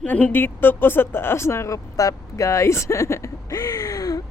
Nandito ko sa taas ng rooftop, guys.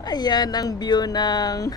Ayan ang view ng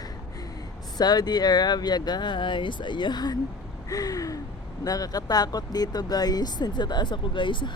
Saudi Arabia, guys. Ayan. Nakakatakot dito, guys. Nandito sa taas ako, guys.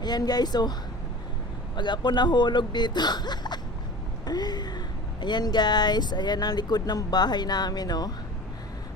Ayan, guys. Oh, pag ako nahulog dito. Ayan, guys. Ayan ang likod ng bahay namin, oh.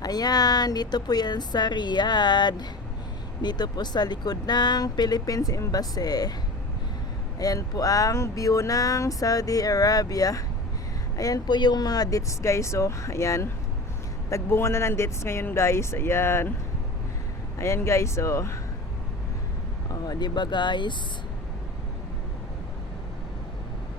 Ayan, dito po yan sa Riyadh. Dito po sa likod ng Philippines Embassy. Ayan po ang view ng Saudi Arabia. Ayan po yung mga dates, guys. Oh, ayan. Tagbunga na ng dates ngayon, guys. Ayan. Ayan, guys. Oh. Oh, 'di ba, guys?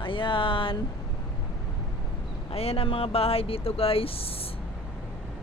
Ayan. Ayan ang mga bahay dito, guys.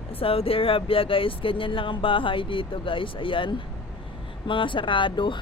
Saudi Arabia, guys. Ganyan lang ang bahay dito, guys. Ayan. Mga sarado.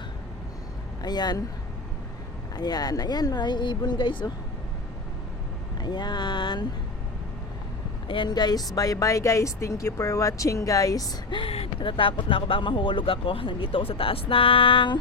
Ayan. Ayan. Ayan. May ibon, guys. Oh. Ayan. Ayan, guys. Bye-bye, guys. Thank you for watching, guys. Natatakot na ako. Baka mahulog ako. Nandito ako sa taas ng